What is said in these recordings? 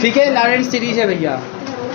ठीक है, Laurent series है भैया।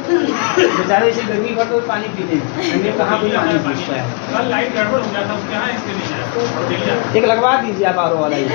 बेचारे इसे गर्मी भर तो पानी पीते हैं, हमने कहाँ कोई पानी पूछता है। कल लाइट गड़बड़ हो जाता उसके यहाँ, इसके नीचे एक लगवा दीजिए आप आर वाला ही। एक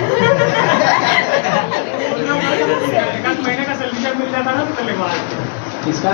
आध महीने का सर्टिफिकेट मिल जाता ना तो लगवा देते। किसका?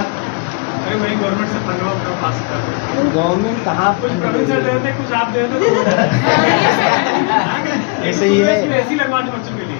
अरे वही गवर्नमेंट से फंडवा अपना पास करते। गवर्नमेंट कहाँ? कुछ प्रोविंसर देते, कुछ आप देते। ऐसे ही है। ऐसी लगवा दो बच्चों के लिए,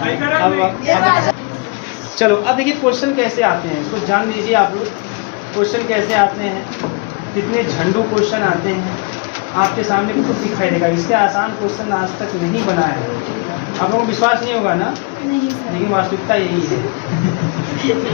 सही करा अब चलो, अब देखिए क्वेश्चन कैसे आते हैं, इसको जान लीजिए आप लोग। क्वेश्चन कैसे आते हैं, कितने झंडू क्वेश्चन आते हैं आपके सामने खुद दिखाई देगा। इससे आसान क्वेश्चन आज तक नहीं बना है। आप लोगों को विश्वास नहीं होगा ना? नहीं सर। लेकिन वास्तविकता यही है।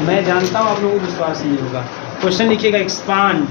मैं जानता हूँ आप लोगों को विश्वास नहीं होगा। क्वेश्चन लिखिएगा, एक्सपांड।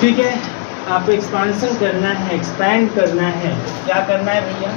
ठीक है, आपको एक्सपांशन करना है, एक्सपैंड करना है। क्या करना है भैया?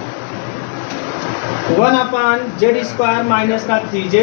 1/z² माइनस का 3z,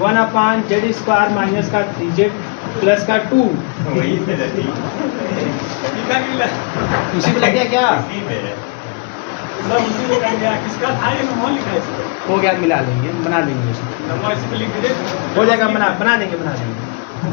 1/z² माइनस का 3z प्लस का 2। उसी पे लग गया क्या? सब उसी में कर गया। किसका था ये नंबर लिखा है इसमें? हो गया, मिला लेंगे, बना देंगे उसको। नंबर इसी पे लिख दीजिए। हो जाएगा, बना देंगे।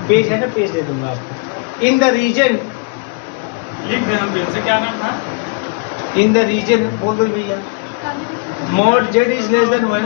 पेज है ना, पेज दे दूंगा आपको। इन द रीजन, लिख दें हम पेन से। क्या नाम था? इन द रीजन बोल दो भैया। mod z is less than 1,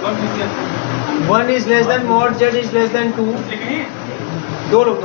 कौन किसी 1 is less than mod z is less than 2। लिखनी? दो लोग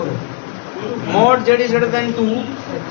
mod z is greater than 2,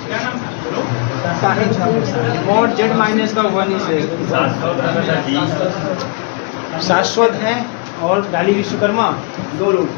क्या नाम था? mod z माइनस का 1 is less than 2। शाश्वत है और डाली विश्वकर्मा, दो लोग।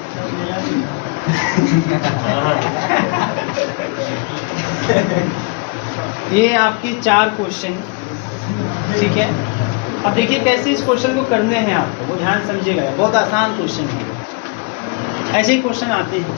ये आपकी 4 क्वेश्चन, ठीक है। अब देखिए कैसे इस क्वेश्चन को करने हैं आपको, वो ध्यान समझिएगा। बहुत आसान क्वेश्चन है, ऐसे ही क्वेश्चन आते हैं।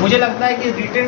मुझे लगता है कि रिटन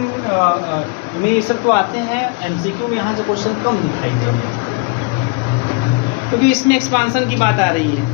में ये सब तो आते हैं, एमसीक्यू में यहाँ से क्वेश्चन कम दिखाई देंगे, क्योंकि इसमें एक्सपांसन की बात आ रही है।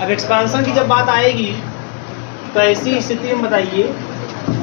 अब एक्सपांसन की जब बात आएगी तो ऐसी स्थिति में बताइए,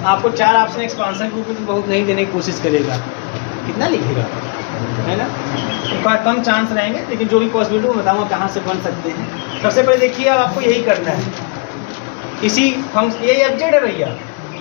आपको 4 ऑप्शन एक्सपांसन के रूप में बहुत नहीं देने की कोशिश करेगा, कितना लिखेगा, है ना? थोड़ा कम चांस रहेंगे, लेकिन जो भी पॉसिबिलिटी मैं बताऊँगा कहाँ से बन सकते हैं। सबसे पहले देखिए, अब आपको यही करना है, इसी फंक्शन, यही ऑब्जेक्ट है भैया,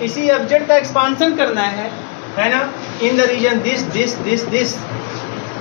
इसी ऑब्जेक्ट का एक्सपांसन करना है ना? In the region this this this this.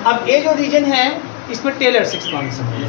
अब ये जो रीजन है इसमें टेलर्स एक्सपांसन है।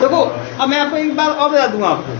देखो, अब मैं आपको एक बार और बता दूंगा, आपको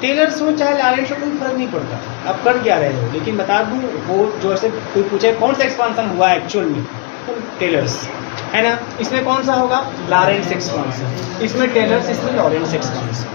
टेलर्स हो चाहे लॉरेंट हो कोई फर्क नहीं पड़ता, आप कर क्या रहे हो, लेकिन बता दूं, वो जो ऐसे कोई पूछे कौन सा एक्सपांसन हुआ है एक्चुअल में, तो टेलर्स है ना। इसमें कौन सा होगा? Laurent expansion. इसमें टेलर्स, इसमें लॉरेंट एक्सपांसन।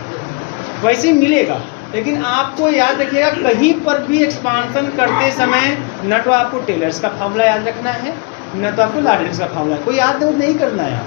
वैसे ही मिलेगा, लेकिन आपको याद रखिएगा, कहीं पर भी एक्सपांसन करते समय न तो आपको टेलर्स का फार्मूला याद रखना है, न तो आपको लॉरेंट्स का फार्मूला। कोई याद नहीं करना है,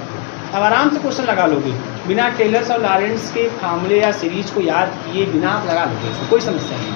आप आराम से क्वेश्चन लगा लोगे बिना टेलर्स और लॉरेंट्स के फार्मूले या सीरीज को याद किए बिना आप लगा लोगे, उसको कोई समस्या नहीं,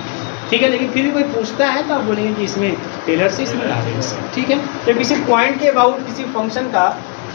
ठीक है। लेकिन फिर भी कोई पूछता है तो आप बोलेंगे कि इसमें टेलर्स है, इसमें लॉरेंट्स है, ठीक है। तो किसी पॉइंट के अबाउट किसी फंक्शन का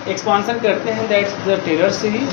एक्सपांसन करते हैं, दैट्स द टेलर सीरीज।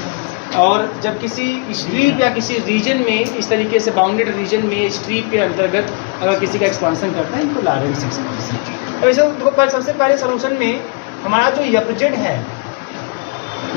और जब किसी स्ट्रीप या किसी रीजन में, इस तरीके से बाउंडेड रीजन में स्ट्रीप के अंतर्गत अगर किसी का एक्सपांसन करता है तो लॉरेंट्स एक्सपांसन। अब इसे सबसे पहले सोल्यूशन में हमारा जो एफजेड है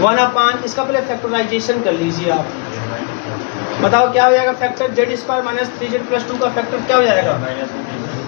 1/, इसका पहले फैक्टराइजेशन कर लीजिए आप। बताओ क्या हो जाएगा factor? z² minus 3z plus 2 का फैक्टर क्या हो जाएगा?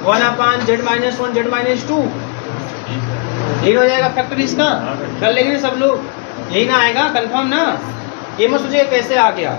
1/z माइनस 1 z माइनस 2, यही हो जाएगा फैक्टर इसका। कर लेंगे सब लोग, यही ना आएगा कंफर्म ना? ये मत सोचिए कैसे आ गया,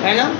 है ना?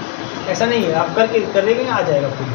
ऐसा नहीं है, आप करके कर लेंगे आ जाएगा फिर।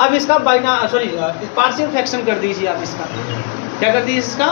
अब इसका पार्शियल फ्रैक्शन कर दीजिए आप। इसका क्या कर दीजिए? इसका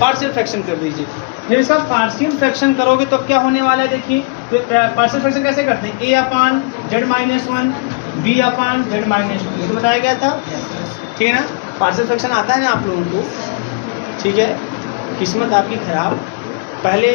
पार्शियल फ्रैक्शन कर दीजिए। जब इसका पार्शियल फ्रैक्शन करोगे तो क्या होने वाला है? देखिए, तो पार्शियल फ्रैक्शन कैसे करते हैं? a/z माइनस 1 b/z माइनस 2, ये तो बताया गया था, ठीक है ना? पार्शियल फ्रैक्शन आता है ना आप लोगों को, ठीक है। किस्मत आपकी खराब, पहले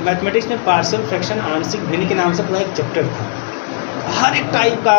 मैथमेटिक्स में पार्शियल फ्रैक्शन आंशिक भिन्न के नाम से पूरा एक चैप्टर था, हर एक टाइप का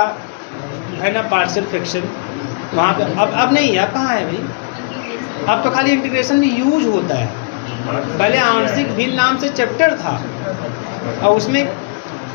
है ना पार्शियल फ्रैक्शन वहाँ पे। अब नहीं है, अब कहाँ है भाई? अब तो खाली इंटीग्रेशन में यूज होता है। पहले आंशिक भिन्न नाम से चैप्टर था, और उसमें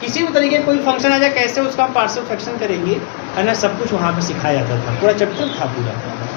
किसी भी तरीके कोई फंक्शन आ जाए कैसे उसका पार्शियल फ्रैक्शन करेंगे, है ना, सब कुछ वहाँ पे सिखाया जाता था, पूरा चैप्टर था पूरा।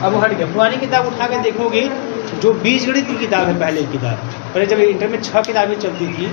अब वो हट गया। पुरानी किताब उठा के देखोगे जो बीजगणित की किताब है, पहले किताब, पहले जब इंटर में 6 किताबें चलती थी,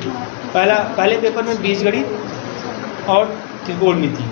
पहले पेपर में बीजगणित और त्रिकोणमिति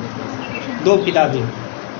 2 किताबें।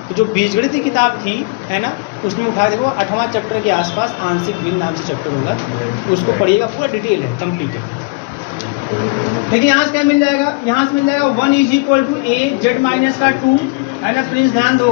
तो जो बीजगणित की किताब थी, है ना, उसमें उठा देखो 8वां चैप्टर के आसपास आंशिक भिन्न नाम से चैप्टर होगा, उसको पढ़िएगा, पूरा डिटेल है, कंप्लीट है। लेकिन यहाँ से क्या मिल जाएगा, यहाँ से मिल जाएगा 1 is equal to A Z minus का 2, है ना, प्लीज ध्यान दो।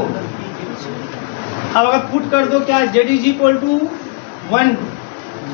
अब अगर पुट कर दो क्या, जेड इज इक्वल टू 1,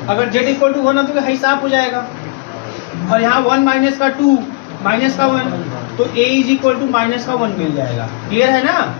अगर जेड इक्वल टू 1 तो हिसाब हो जाएगा, और यहाँ 1 माइनस का 2 माइनस का 1, तो A is equal to minus का 1 मिल जाएगा। क्लियर है ना।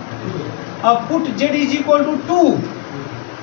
अब put Z is equal to 2,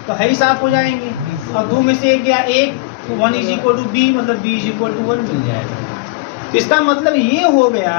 तो है साफ हो जाएंगे, और 2 में से एक गया 1, तो 1 इज इक्वल टू बी, मतलब बी इज इक्वल टू 1 मिल जाएगा। तो इसका मतलब ये हो गया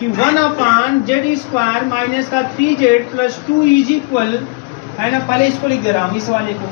कि 1/z² माइनस का 3z प्लस 2 इज इक्वल, है ना, पहले इसको लिख दे रहा हूँ, इस वाले को,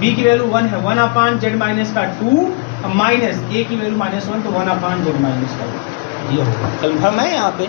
b की वैल्यू 1 है, 1/z माइनस का 2 माइनस a की वैल्यू -1, तो 1/z माइनस का 1, ये होगा। कन्फर्म है यहाँ पे।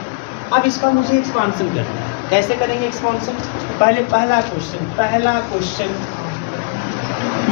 अब इसका मुझे एक्सपांसन करना है। कैसे करेंगे एक्सपांसन? पहले पहला question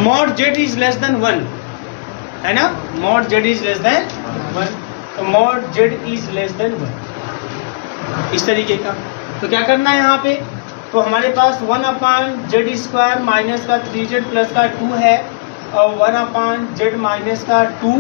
mod z is less than 1, है ना, mod z is less than 1, तो mod z is less than 1, इस तरीके का। तो क्या करना है यहाँ पे, तो हमारे पास 1/z² माइनस का 3z प्लस का 2 है, और 1/z माइनस का 2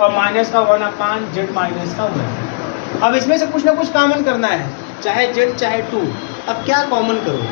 और माइनस का 1/z माइनस का 1। अब इसमें से कुछ ना कुछ कॉमन करना है, चाहे z चाहे 2। अब क्या कॉमन करोगे,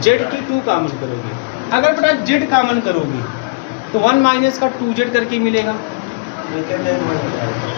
z की 2 कॉमन करोगे। अगर बेटा z कॉमन करोगे तो 1 माइनस का 2z करके मिलेगा।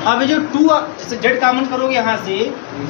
अब ये जो 2 जैसे z कॉमन करोगे यहाँ से,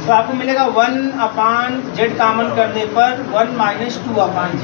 तो आपको मिलेगा 1/z कॉमन करने पर 1 माइनस 2/z।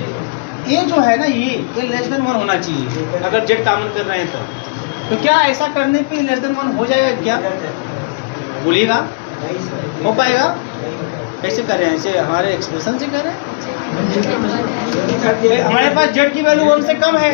ये जो है ना, ये लेस देन 1 होना चाहिए अगर z कॉमन कर रहे हैं तो क्या ऐसा करने पे लेस देन 1 हो जाएगा क्या, बोलिएगा, हो पाएगा? कैसे कर रहे हैं, ऐसे हमारे एक्सप्रेशन से कर रहे हैं। हमारे पास z की वैल्यू 1 से कम है,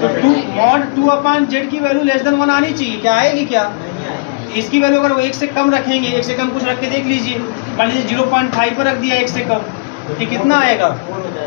तो 2 मॉड 2/z की वैल्यू लेस देन 1 आनी चाहिए। क्या आएगी क्या? इसकी वैल्यू अगर वो 1 से कम रखेंगे, 1 से कम कुछ रख के देख लीजिए, मान लीजिए 0.5 पर रख दिया 1 से कम, तो कितना आएगा,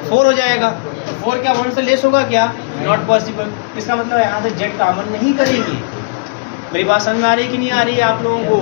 4 हो जाएगा। तो 4 क्या 1 से लेस होगा क्या? Not possible. इसका मतलब यहाँ से z कॉमन नहीं करेंगे। मेरी बात समझ में आ रही कि नहीं आ रही है आप लोगों को?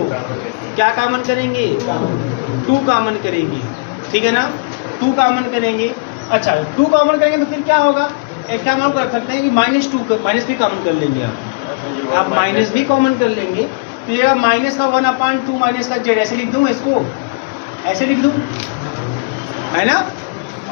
क्या कॉमन करेंगे? 2 कॉमन करेंगे, ठीक है ना, 2 कॉमन करेंगे। अच्छा 2 कॉमन करेंगे तो फिर क्या होगा, एक क्या मान रख सकते हैं कि -2 माइनस भी कॉमन कर लेंगे। आप माइनस भी कॉमन कर लेंगे, तो ये माइनस का 1/2 माइनस का z, ऐसे लिख दूँ इसको, ऐसे लिख दूँ, है ना,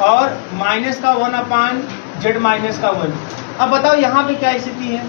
और माइनस का 1/z माइनस का 1। अब बताओ यहाँ पे क्या स्थिति है,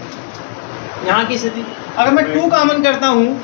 यहाँ की स्थिति, अगर मैं 2 कॉमन करता हूँ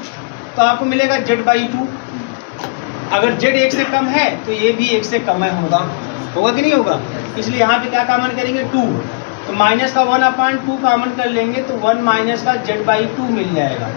तो आपको मिलेगा z/2। अगर z 1 से कम है तो ये भी 1 से कम है, होगा कि नहीं होगा? इसलिए यहाँ पे क्या कॉमन करेंगे, 2, तो माइनस का 1/2 कॉमन कर लेंगे तो 1 माइनस का z/2 मिल जाएगा।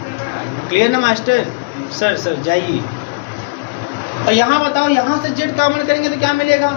क्लियर ना मास्टर? सर जाइए। और यहाँ बताओ, यहाँ से z कॉमन करेंगे तो क्या मिलेगा,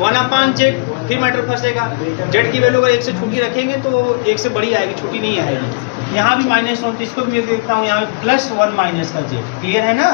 1/z, फिर मैटर फंसेगा। z की वैल्यू अगर 1 से छोटी रखेंगे तो 1 से बड़ी आएगी, छोटी नहीं आएगी। यहाँ भी -1, तो इसको भी मैं देखता हूँ, यहाँ +1 माइनस का z। क्लियर है ना?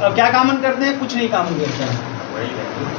अब क्या कॉमन करते हैं, कुछ नहीं कॉमन करते हैं,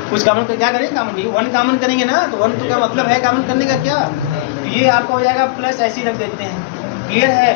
कुछ कॉमन कर क्या करेंगे, कॉमन नहीं, 1 कॉमन करेंगे ना, तो 1 तो क्या मतलब है कॉमन करने का क्या, तो ये आपका हो जाएगा प्लस, ऐसे ही रख देते हैं। क्लियर है?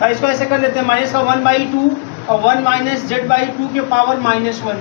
तो इसको ऐसे कर लेते हैं, माइनस का 1/2 और 1 माइनस z/2 के पावर -1,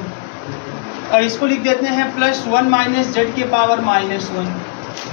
और इसको लिख देते हैं +1 माइनस z के पावर -1।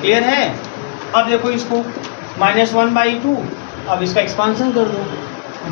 क्लियर है? अब देखो इसको -1/2, अब इसका एक्सपांसन कर दो,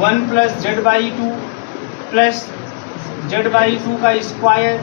1 + z/2 प्लस z/2 का स्क्वायर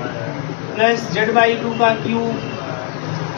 प्लस z/2 का क्यूब,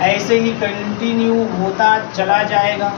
ऐसे ही कंटिन्यू होता चला जाएगा।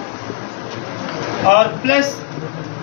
और प्लस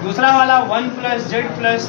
दूसरा वाला 1 + z plus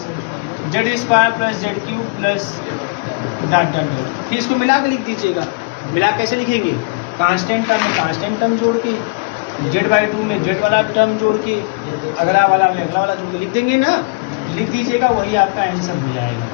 z² plus z³ plus dot. फिर इसको मिला के लिख दीजिएगा। मिला कैसे लिखेंगे, कांस्टेंट टर्म में कांस्टेंट टर्म जोड़ के, z/2 में z वाला टर्म जोड़ के, अगला वाला में अगला वाला जोड़ के लिख देंगे ना, लिख दीजिएगा, वही आपका आंसर हो जाएगा।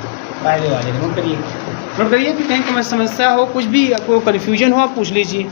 पहले वाले नोट करिए कि कहीं कोई समस्या हो, कुछ भी आपको कन्फ्यूजन हो आप पूछ लीजिए।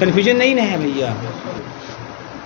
कन्फ्यूजन नहीं है भैया,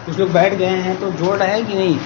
कुछ लोग बैठ गए हैं तो जोड़ रहे हैं कि नहीं,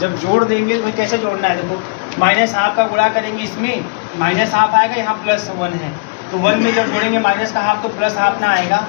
जब जोड़ देंगे तो कैसे जोड़ना है, देखो -½ का गुणा करेंगे, इसमें -½ आएगा, यहाँ +1 है, तो 1 में जब जोड़ेंगे -½ तो +½ ना आएगा,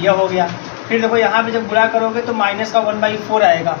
यह हो गया। फिर देखो यहाँ पे जब गुणा करोगे तो माइनस का 1/4 आएगा।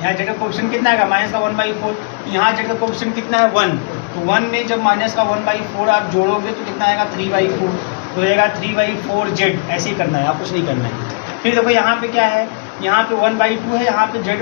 यहाँ जेड का कोएफिशिएंट कितना आएगा, माइनस का 1/4। यहाँ जेड का कोएफिशिएंट कितना है 1, तो 1 में जब माइनस का 1/4 आप जोड़ोगे तो कितना आएगा 3/4, तो रहेगा 3/4 जेड। ऐसे ही करना है, आप कुछ नहीं करना है। फिर देखो यहाँ पे क्या है, यहाँ पे 1/2 है, यहाँ पे जेड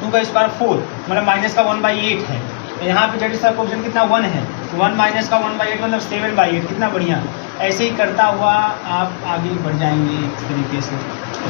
2 का स्क्वायर 4 मतलब माइनस का 1/8 है। तो यहाँ पे जेड का कोएफिशिएंट कितना 1 है, तो 1 माइनस का 1/8 मतलब 7/8। कितना बढ़िया। ऐसे ही करता हुआ आप आगे बढ़ जाएंगे इस तरीके से,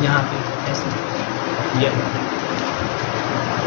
यहाँ पे ऐसे ये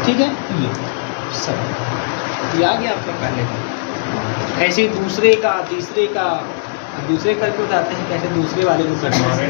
ठीक है। ये सब ये आ गया आपका पहले का। ऐसे ही दूसरे का, तीसरे का, दूसरे करके बताते हैं कैसे दूसरे वाले को करना है।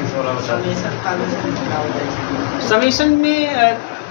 समेशन में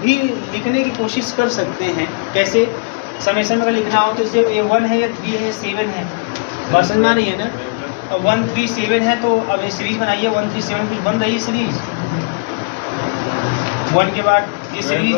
भी लिखने की कोशिश कर सकते हैं। कैसे समेशन में अगर लिखना हो तो इसे 1 है या 3 है या 7 है, बात समझ में आ रही है ना। 1 3 7 है तो अब ये सीरीज बनाइए 1 3 7 कुछ बन रही है सीरीज। 1 के बाद ये सीरीज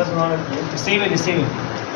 7 है 7,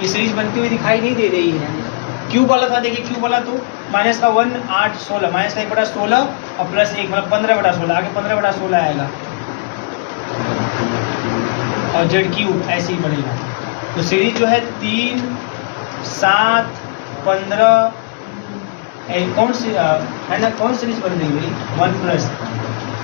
ये सीरीज बनती हुई दिखाई नहीं दे रही है। क्यूब वाला था, देखिए क्यूब वाला तो माइनस का 1 8 16 माइनस का 1/16 और प्लस 1 मतलब 15/16, आगे 15/16 आएगा और जेड क्यूब ऐसे ही बढ़ेगा। तो सीरीज जो है 3 7 15 कौन सी है ना, कौन सीरीज बन रही है 1 प्लस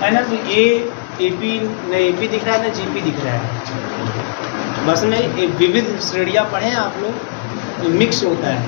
है ना। तो AP नहीं AP दिख रहा है ना, GP दिख रहा है। बस में विविध श्रेणियाँ पढ़ें आप लोग, मिक्स होता है,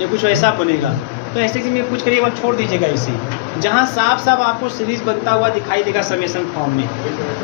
ये कुछ ऐसा बनेगा। तो ऐसे कि मैं कुछ करिए बात छोड़ दीजिएगा इसे, जहाँ साफ साफ आपको सीरीज बनता हुआ दिखाई देगा समेशन फॉर्म में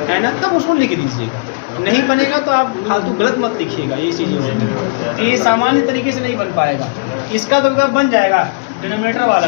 है ना, तब उसको लिख दीजिएगा। नहीं बनेगा तो आप फालतू गलत मत लिखिएगा, ये चीज़ें होती है। ये सामान्य तरीके से नहीं बन पाएगा। इसका तो बन जाएगा डिनोमिनेटर वाला,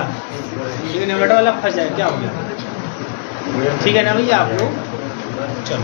डिनोमिनेटर वाला फंस जाएगा, क्या हो गया, ठीक है ना भैया आप लोग। चलो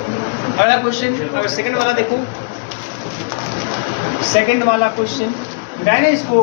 अगला क्वेश्चन, अगर सेकंड वाला देखो, सेकंड वाला क्वेश्चन बताए ना इसको।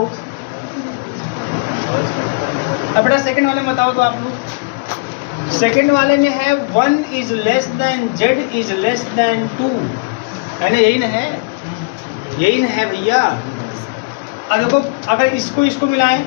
अब बेटा सेकंड वाले में बताओ तो आप लोग। सेकंड वाले में है 1 is less than Z is less than 2 है ना, यही ना है, यही ना है भैया। अब देखो अगर इसको मिलाएं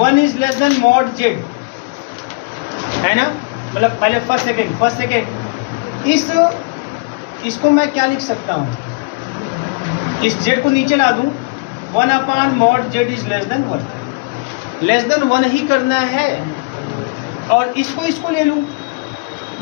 1 is less than mod Z है ना, मतलब पहले फर्स्ट सेकेंड इसको मैं क्या लिख सकता हूँ, इस जेड को नीचे ला दूँ 1/mod Z is less than 1, less than 1 ही करना है। और इसको ले लूँ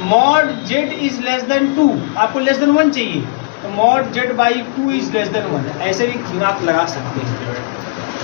mod Z is less than 2, आपको लेस देन 1 चाहिए तो mod Z by 2 is less than 1, ऐसे भी दिमाग लगा सकते हैं।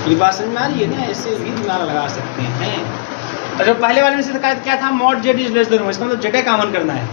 ये बात समझ में आ रही है ना, ऐसे भी दिमाग लगा सकते हैं। और जो पहले वाले में से क्या था mod Z is less than 1, इसका मतलब जेड कॉमन करना है।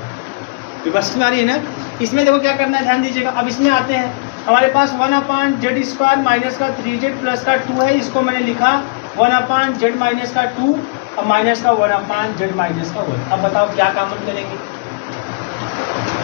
ये बात समझ में आ रही है ना। इसमें देखो क्या करना है, ध्यान दीजिएगा। अब इसमें आते हैं, हमारे पास 1/z² माइनस का 3z प्लस का 2 है, इसको मैंने लिखा 1/z माइनस का 2 और माइनस का 1/z माइनस का 1। अब बताओ क्या कॉमन करेंगे,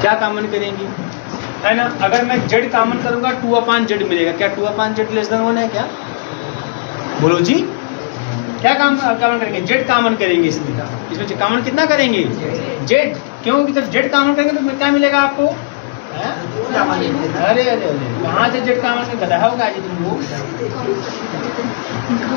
क्या कॉमन करेंगे है ना। अगर मैं z कॉमन करूंगा 2/z मिलेगा, क्या 2/z लेस देन 1 है क्या, बोलो जी। क्या कॉमन करेंगे, z कॉमन करेंगे। इसमें कॉमन कितना करेंगे z, क्योंकि जब z कॉमन करेंगे तो क्या मिलेगा आपको, अरे वहाँ से जेड कॉमन में गधा होगा जी तुम लोग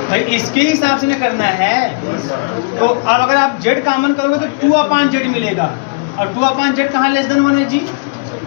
भाई, इसके हिसाब से ना करना है। तो अब अगर आप जेड कॉमन करोगे तो 2/z मिलेगा, और 2/z कहाँ लेस देन 1 है जी,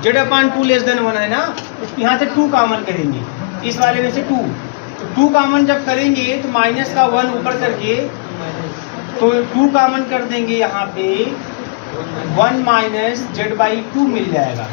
z/2 लेस देन 1 है ना। तो यहाँ से 2 कॉमन करेंगे, इस वाले में से 2, तो 2 कॉमन जब करेंगे तो माइनस का 1 ऊपर करके तो 2 कॉमन कर देंगे, यहाँ पे 1 माइनस z/2 मिल जाएगा।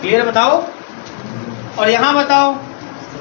क्लियर बताओ। और यहाँ बताओ,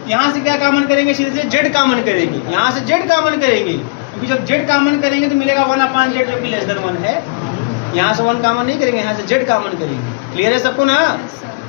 यहाँ से क्या कॉमन करेंगे, सीधे से जेड कॉमन करेंगे, यहाँ से जेड कॉमन करेंगे, क्योंकि जब जेड कॉमन करेंगे तो मिलेगा 1/z जो कि लेस देन 1 है। यहाँ से 1 कॉमन नहीं करेंगे, यहाँ से जेड कॉमन करेंगे। क्लियर है सबको ना।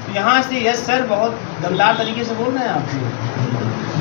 तो यहाँ से यस सर बहुत दमदार तरीके से बोल रहे हैं आप।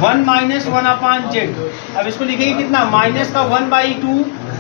1 माइनस 1/z, अब इसको लिखेंगे कितना, माइनस का 1/2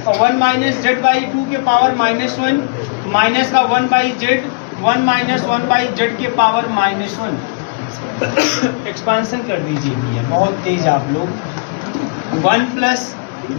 और 1 माइनस z/2 के पावर -1 माइनस का 1/z 1 माइनस 1/z के पावर -1। एक्सपांसन कर दीजिए भैया, बहुत तेज आप लोग। 1 plus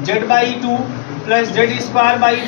z/2 plus z²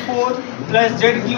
4 plus z³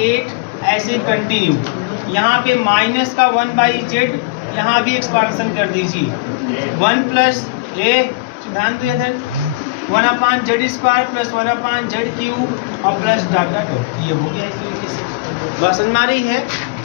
8 ऐसे कंटिन्यू। यहाँ पे माइनस का 1/z, यहाँ भी एक्सपांसन कर दीजिए। 1 प्लस ध्यान दो इधर 1/z² प्लस 1/z³ और प्लस डाटा डॉट, ये हो गया इस तरीके से। बस समझ में आ रही है।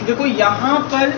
देखो यहाँ पर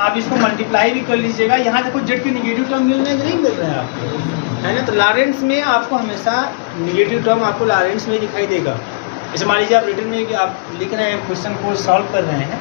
आप इसको मल्टीप्लाई भी कर लीजिएगा। यहाँ देखो जेड के निगेटिव टर्म मिल रहे हैं कि नहीं मिल रहे हैं आपको, है ना। तो लॉरेंट्ज में आपको हमेशा निगेटिव टर्म आपको लॉरेंट्ज में दिखाई देगा। जैसे मान लीजिए आप रिटर्न में कि आप लिख रहे हैं, क्वेश्चन को सॉल्व कर रहे हैं,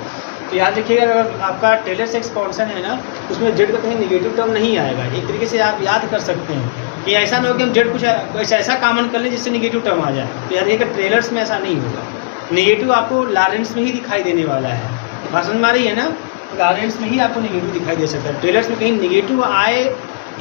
तो याद रखिएगा अगर आपका टेलर्स एक्सपांशन है ना, उसमें जेड का कहीं निगेटिव टर्म नहीं आएगा। एक तरीके से आप याद कर सकते हैं कि ऐसा ना हो कि हम जेड कुछ ऐसा कॉमन कर लें जिससे निगेटिव टर्म आ जाए। तो याद रखिएगा टेलर्स में ऐसा नहीं होगा, निगेटिव आपको लॉरेंट्ज में ही दिखाई देने वाला है। बात समझ में आ रही है ना, लॉरेंट्ज में ही आपको निगेटिव दिखाई दे सकता है। टेलर्स में कहीं निगेटिव आए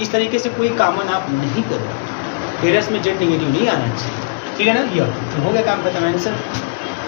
इस तरीके से कोई कॉमन आप नहीं करोगे। टेलर्स में जेड निगेटिव नहीं आना चाहिए, ठीक है ना। ये हो गया काम खत्म, आंसर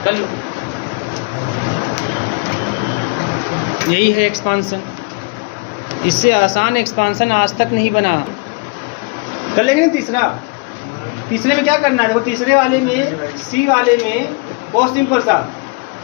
कर लो। यही है एक्सपांशन, इससे आसान एक्सपांशन आज तक नहीं बना। कर लेंगे ना तीसरा। तीसरे में क्या करना है, देखो तीसरे वाले में सी वाले में बहुत सिंपल सा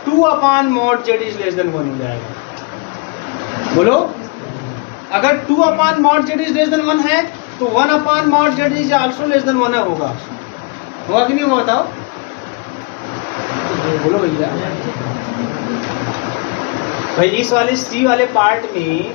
2/mod z is less than 1 हो जाएगा। बोलो, अगर 2/mod z is less than 1 है तो 1/mod z is also less than 1 होगा कि नहीं होगा, बताओ। बोलो भैया, भाई इस वाले सी वाले पार्ट में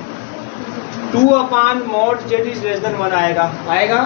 2/mod z is less than 1 आएगा।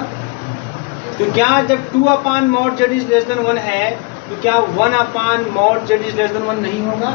तो क्या जब 2/mod z is less than 1 है तो क्या 1/mod z is less than 1 नहीं होगा?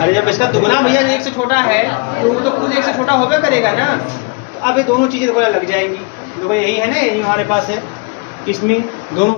अरे जब इसका दुगना भैया 1 से छोटा है तो वो तो खुद 1 से छोटा होगा करेगा ना। तो अब ये दोनों चीजें थोड़ा लग जाएंगी। देखो यही है ना, यही हमारे पास है, इसमें दोनों